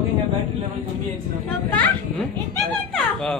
ஓகேங்க battery level கம்மியாயிடுச்சு அப்பா என்ன பண்ணா வா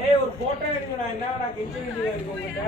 ஏய் ஒரு போட்டோ எடுங்கடா என்னடா கெஞ்ச வேண்டியதா இருக்கு உங்ககிட்ட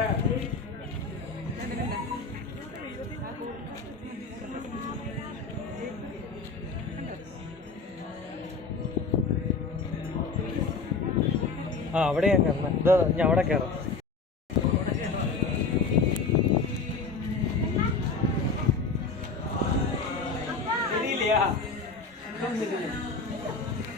അവിടെയാ കയറണം ഇതാ ഞാൻ അവിടെ കയറാം தெரியலையா